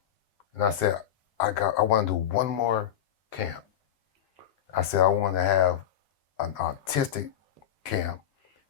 and I said, I want to do one more camp. I said, I want to have an autistic camp,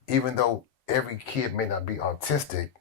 even though every kid may not be autistic,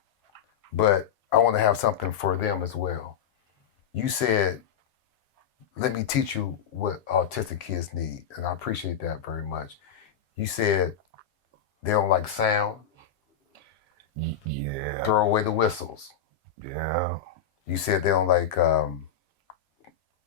but I want to have something for them as well. You said, let me teach you what autistic kids need, and I appreciate that very much. You said they don't like sound. Yeah. Throw away the whistles. Yeah. You said they don't like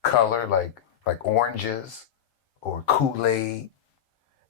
color, like oranges or Kool-Aid.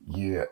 Yeah.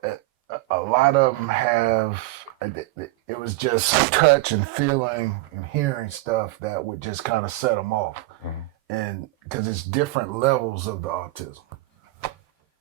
A lot of them have, it was just touch and feeling and hearing stuff that would just kind of set them off. Mm-hmm. And because it's different levels of the autism.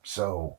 So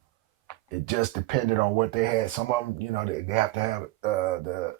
it just depended on what they had. Some of them, you know, they have to have the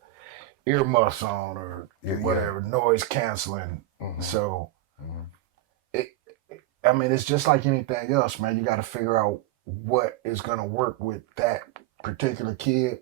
earmuffs on or whatever, noise canceling. Mm-hmm. So I mean, it's just like anything else, man. You got to figure out what is going to work with that particular kid,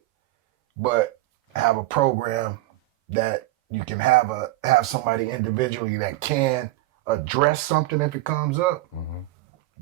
but have a program that you can have somebody individually that can address something if it comes up. Mm-hmm.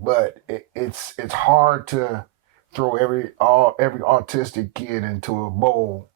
But it's hard to throw every autistic kid into a bowl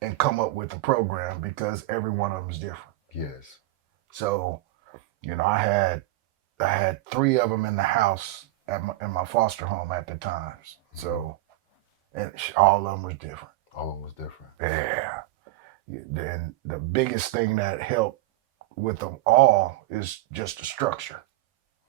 and come up with a program because every one of them is different. Yes. So, you know, I had 3 of them in the house in my foster home at the times. So, and all of them was different. All of them was different. Yeah. And the biggest thing that helped with them all is just the structure.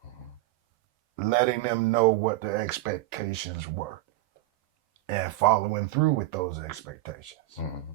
Mm-hmm. Letting them know what the expectations were and following through with those expectations. Mm-hmm.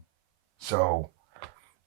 So,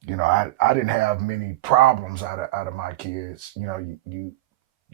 you know, I didn't have many problems out of my kids. You know, you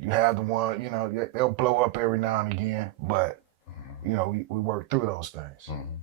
have the one, you know, they'll blow up every now and again, but you know, we work through those things. Mm-hmm.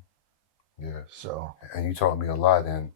Yeah. So, and you taught me a lot, and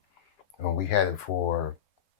when we had it for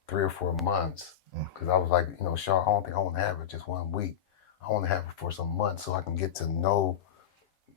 3 or 4 months, because I was like, you know, Shaw, I don't think I want to have it just 1 week. I want to have it for some months so I can get to know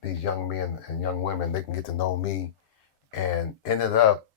these young men and young women. They can get to know me, and ended up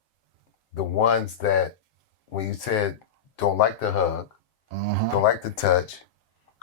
the ones that when you said don't like the hug, don't like the touch,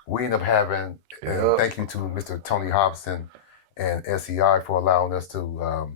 we end up having. And thank you to Mr. Tony Hobson and SEI for allowing us to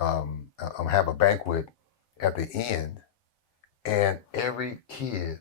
have a banquet at the end, and every kid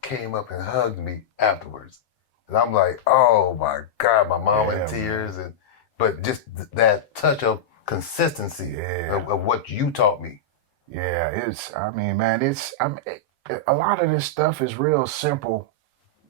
came up and hugged me afterwards, and I'm like, oh my God, my mom in tears, but just that touch of consistency of what you taught me. Yeah, I mean, man, a lot of this stuff is real simple,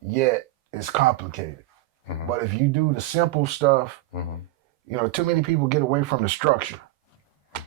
yet it's complicated. Mm-hmm. But if you do the simple stuff, you know, too many people get away from the structure.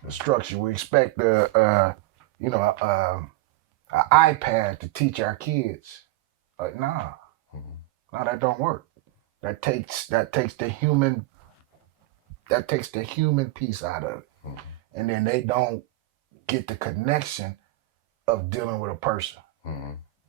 The structure. We expect an iPad to teach our kids. Nah, that don't work. That takes the human piece out of it, and then they don't get the connection of dealing with a person,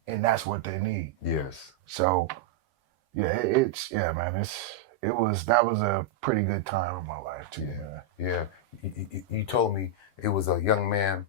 and that's what they need. Yes. So, yeah, that was a pretty good time in my life too. Yeah. You told me it was a young man.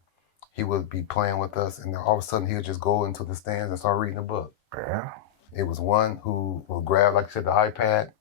He would be playing with us, and then all of a sudden he would just go into the stands and start reading a book. Yeah. It was one who would grab, like I said, the iPad,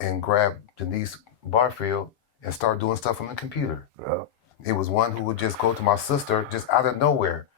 and grab Denise Barfield and start doing stuff on the computer. Yeah. It was one who would just go to my sister just out of nowhere.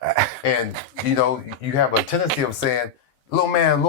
And, you know, you have a tendency of saying, little man,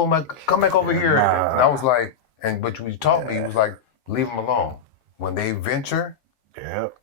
come back over here. Nah. And I was like, but you taught me, it was like, leave them alone. When they venture,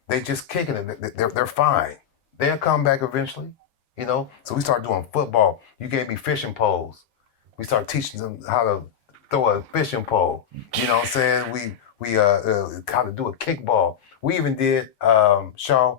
they just kicking it. They're fine. They'll come back eventually, you know? So we started doing football. You gave me fishing poles. We started teaching them how to throw a fishing pole. You know what I'm saying? We how to do a kickball. We even did Shaw,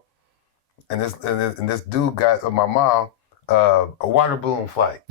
and this dude got my mom a water balloon fight,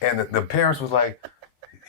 and the parents was like,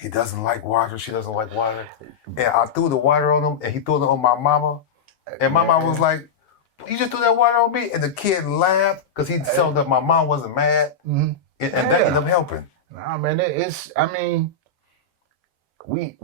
he doesn't like water. She doesn't like water, and I threw the water on him, and he threw it on my mama, and my mama was like, you just threw that water on me, and the kid laughed because he saw that my mom wasn't mad, and that ended up helping. Nah, man, we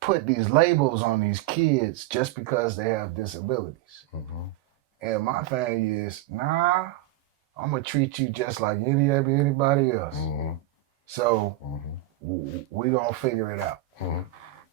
put these labels on these kids just because they have disabilities. And my thing is, nah, I'm gonna treat you just like anybody else. So we gonna figure it out.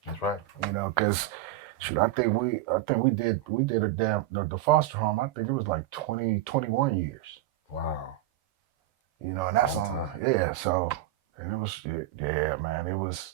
That's right. You know, because I think we did the foster home. I think it was like 21 years. Wow. You know, and that's on. So, and it was, man, it was.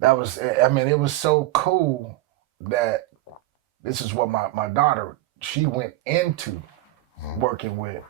that was, I mean, it was so cool that this is what my daughter, she went into working with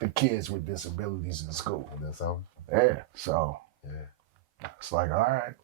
the kids with disabilities in school. That's something. Yeah, so Yeah. it's like, all right.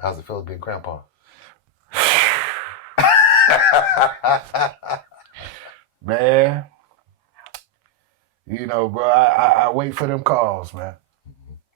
How's it feel to be a grandpa? Man, you know, bro, I wait for them calls, man.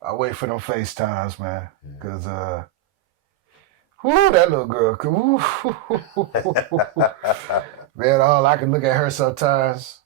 I wait for them FaceTimes, man. Because, whoo, that little girl, whoo, man, all I can look at her sometimes,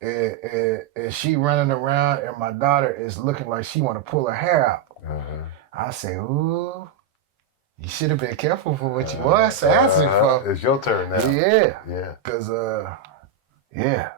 and she running around, and my daughter is looking like she want to pull her hair out. I say, ooh, you should have been careful for what you was asking for. It's your turn now. Yeah. Because,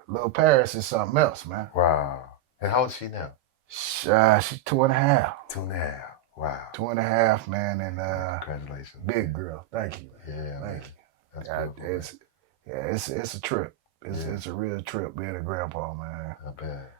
little Paris is something else, man. Wow. And how old is she now? She's 2.5. 2.5. Wow. 2.5, man, and congratulations. big girl. Thank you. Yeah, Thank you. That's beautiful. It's a trip. It's a real trip being a grandpa, man. I bet.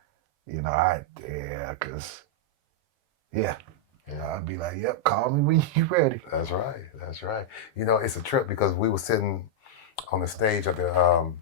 You know, I'd be like, yep, call me when you ready. That's right. You know, it's a trip because we were sitting on the stage at the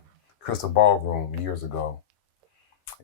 Crystal Ballroom years ago,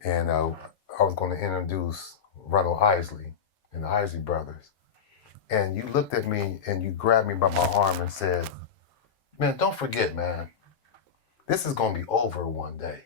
and I was going to introduce Ronald Isley and the Isley Brothers. And you looked at me and you grabbed me by my arm and said, man, don't forget, man, this is going to be over one day.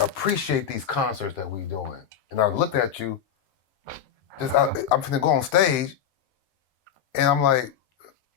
Appreciate these concerts that we doing. And I looked at you, I'm finna go on stage, and I'm like,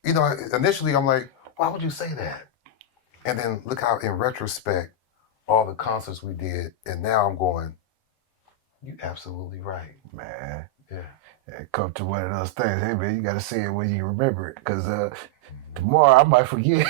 you know, initially I'm like, why would you say that? And then look how, in retrospect, all the concerts we did, and now I'm going, you absolutely right. Man. Yeah. It come to one of those things. Hey, man, you got to say it when you remember it, because tomorrow I might forget.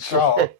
Sure.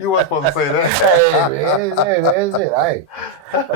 You weren't supposed to say that. Hey, man,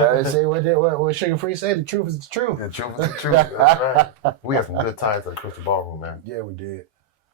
I say what Sugar Free say. The truth is the truth. The truth is the truth. That's right. We had some good times at Crystal Ballroom, man. Yeah, we did.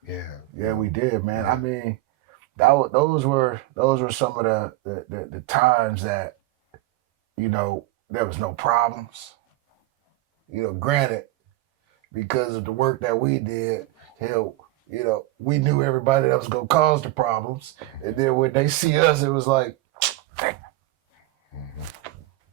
Yeah, we did, man. I mean, those were some of the times that, you know, there was no problems. You know, granted, because of the work that we did, hell, you know, we knew everybody that was gonna cause the problems, and then when they see us, it was like,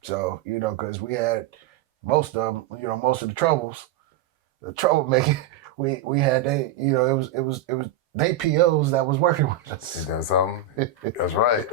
so, you know, because we had most of them, you know, most of the troublemaking, we had it was they POs that was working with us. Is that something? That's right.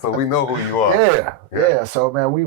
So we know who you are. Yeah. So man, we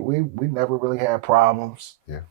never really had problems. Yeah.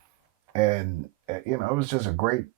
And you know, it was just a great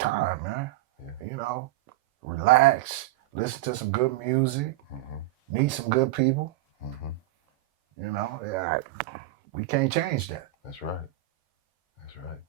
time, man. Yeah. You know, relax, listen to some good music, meet some good people. You know, we can't change that. That's right.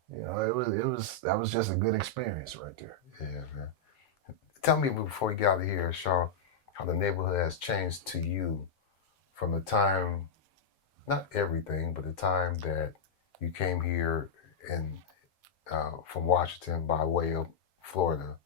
You know, that was just a good experience right there. Yeah, man. Tell me before we get out of here, Shaw, how the neighborhood has changed to you from the time, not everything, but the time that you came here and from Washington by way of Florida,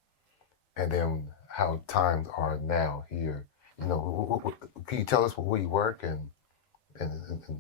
and then how times are now here. You know, can you tell us where you work and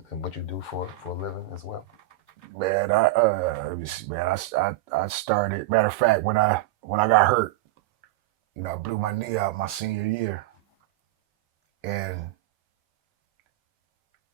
what you do for a living as well? Man, let me see, man. I started. Matter of fact, when I got hurt, you know, I blew my knee out my senior year, and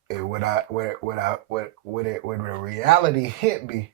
when the reality hit me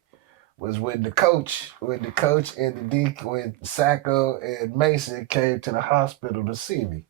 was when the coach and the deacon, when Sacco and Mason came to the hospital to see me.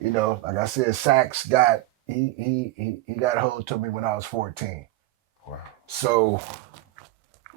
You know, like I said, Sacks got he got a hold to me when I was 14. Wow. So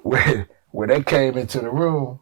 when they came into the room,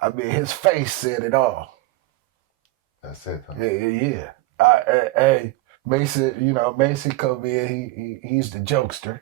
I mean, his face said it all. That's it, huh? Yeah. Hey, Mason, you know, Mason come in, he's the jokester.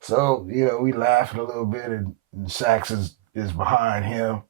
So, you know, we laughing a little bit, and Sax is behind him.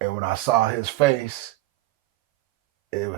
And when I saw his face, I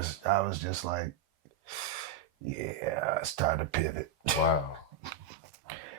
was just like, yeah, it's time to pivot. Wow.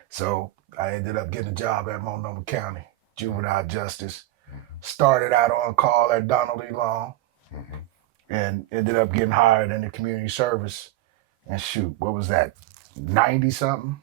So I ended up getting a job at Multnomah County, juvenile justice. Started out on call at Donald E. Long, and ended up getting hired in the community service. And shoot, what was that, 90 something?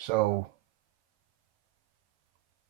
So,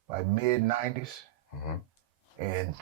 like mid 90s. Mm-hmm. And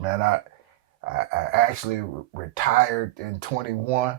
man, I actually retired in 21,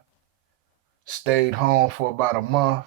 stayed home for about a month,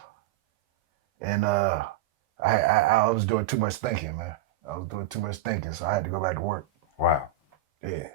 and I was doing too much thinking, man. I was doing too much thinking, so I had to go back to work. Wow. Yeah.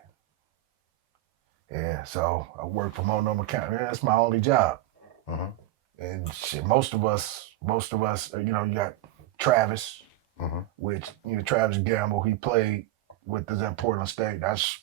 Yeah, so I work for Monoma County. Yeah, that's my only job. Mm-hmm. And shit, most of us, you know, you got Travis, Mm-hmm. which, you know, Travis Gamble, he played with us at Portland State. That's,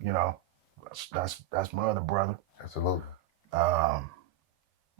you know, that's my other brother. Absolutely.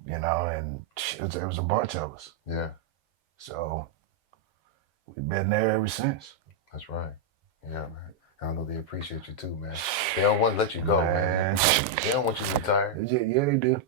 You know, and it was a bunch of us. Yeah. So we've been there ever since. That's right. Yeah, man. I know they appreciate you too, man. They don't want to let you go, man. They don't want you to retire. Yeah, they do.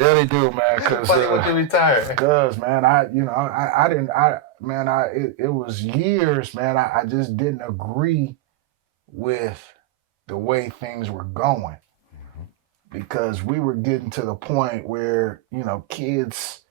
Yeah, they do, man. Cause why they want you to retire? Cause man, it was years, man. I just didn't agree with the way things were going, because we were getting to the point where, you know, kids,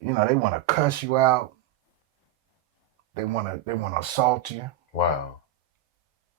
you know, they want to cuss you out, they want to assault you. Wow.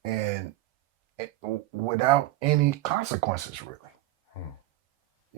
And without any consequences, really.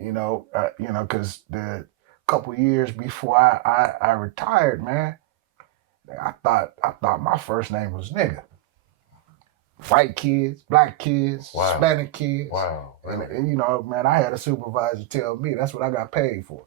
You know, because the couple years before I retired, man, I thought my first name was nigga. White kids, black kids, wow. Hispanic kids. Wow. And, you know, man, I had a supervisor tell me that's what I got paid for.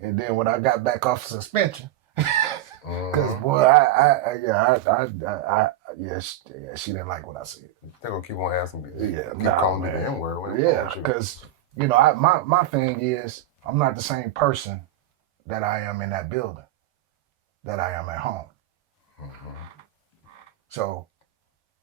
And then when I got back off suspension, because boy, she didn't like what I said. They're gonna keep on asking me. Yeah, keep calling me the N-word. Yeah, because you know, my thing is I'm not the same person that I am in that building that I am at home. Mm-hmm. So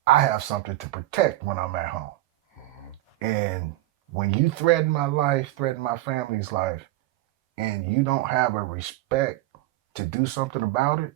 I have something to protect when I'm at home. Mm-hmm. And when you threaten my life, threaten my family's life, and you don't have a respect to do something about it,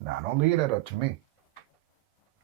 nah, don't leave that up to me.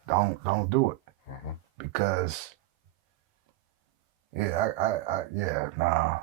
Don't do it. Mm-hmm. Because nah.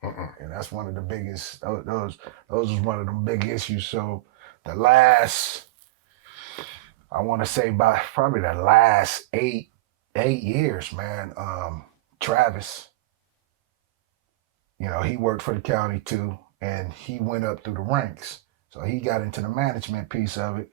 And that's one of the biggest. Those was one of the big issues. So the last, I want to say about probably the last eight years, man. Travis, you know, he worked for the county too, and he went up through the ranks. So he got into the management piece of it.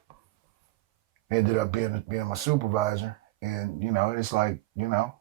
Ended up being my supervisor, and you know, it's like, you know,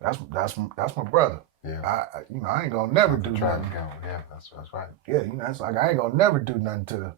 that's my brother. Yeah. I ain't gonna never do nothing. Yeah, that's right. Yeah, you know, it's like I ain't gonna never do nothing to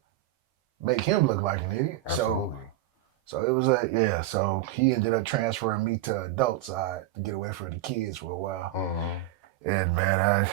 make him look like an idiot. Absolutely. So it was so he ended up transferring me to adult side to get away from the kids for a while. Mm-hmm. And man,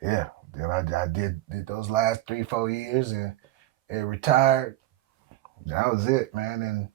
then I did those last 3-4 years and retired. That was it, man. And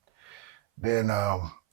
then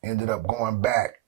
ended up going back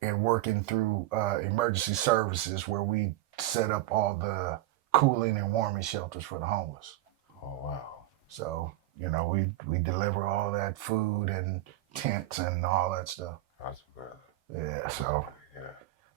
and working through emergency services, where we set up all the cooling and warming shelters for the homeless. Oh, wow. So, you know, we deliver all that food and tents and all that stuff. That's good. Yeah, so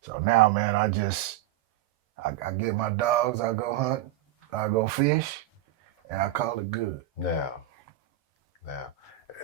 so now, man, I get my dogs, I go hunt, I go fish, and I call it good. Yeah.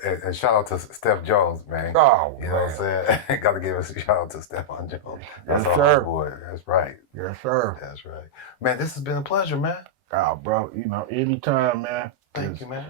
And shout out to Steph Jones, man. Oh, you know what I'm saying? Got to give us a shout out to Stephon Jones. That's yes, our sir. boy. That's right. Yes, sir. That's right. Man, this has been a pleasure, man. Oh, bro, you know, anytime, man. Thank you, man.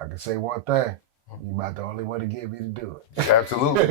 I can say one thing. You about the only one to get me to do it. Absolutely.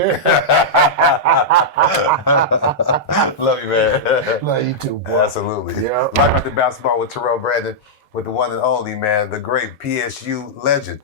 Love you, man. Love you too, boy. Absolutely. Yeah. Life After Basketball with Terrell Brandon, with the one and only, man, the great PSU legend,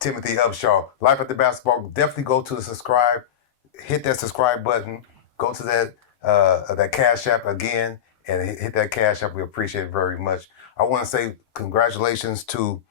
Timothy Upshaw. Life After Basketball. Definitely go to the subscribe. Hit that subscribe button. Go to that Cash App again and hit that Cash App. We appreciate it very much. I want to say congratulations to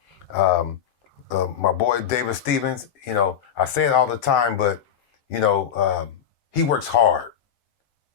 my boy David Stevens. You know, I say it all the time, but you know, he works hard,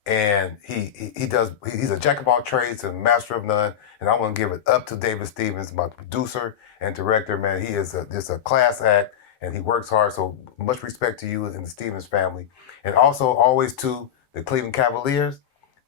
and he's a jack of all trades and master of none. And I want to give it up to David Stevens, my producer and director. Man, he is just a class act, and he works hard. So much respect to you and the Stevens family, and also always to the Cleveland Cavaliers,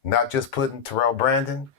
not just putting Terrell Brandon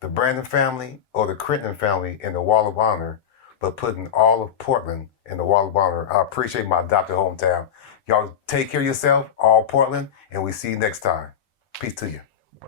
the Brandon family or the Critton family in the Wall of Honor, but putting all of Portland in the Wall of Honor. I appreciate my adopted hometown. Y'all take care of yourself, all Portland, and we see you next time. Peace to you.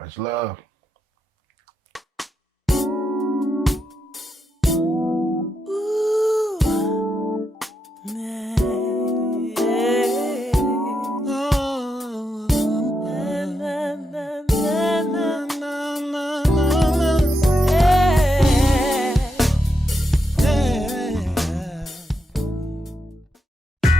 Much love.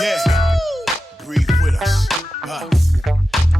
Yeah, breathe with us.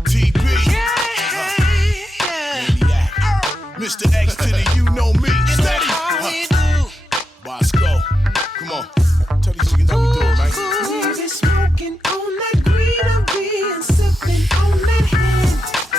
TeeBee, Maniac, Mr. X to the you know me, steady. Bosco, come on, tell these niggas how we do it, man. We be smoking on that greenery and sipping on that hand.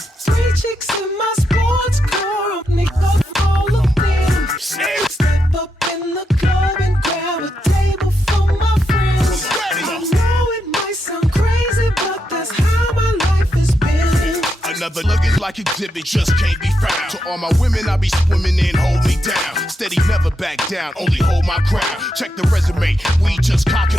3 chicks in my sports car, nigga, all of them. Step up in the club and grab a table for my friends. I know it might sound crazy, but that's how my life has been. Another luggage like exhibit just can't be found. To all my women, I be swimming in, hold me down. Steady, never back down, only hold my ground. Check the resume, we just cocking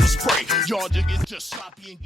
the spray. Y'all just sloppy and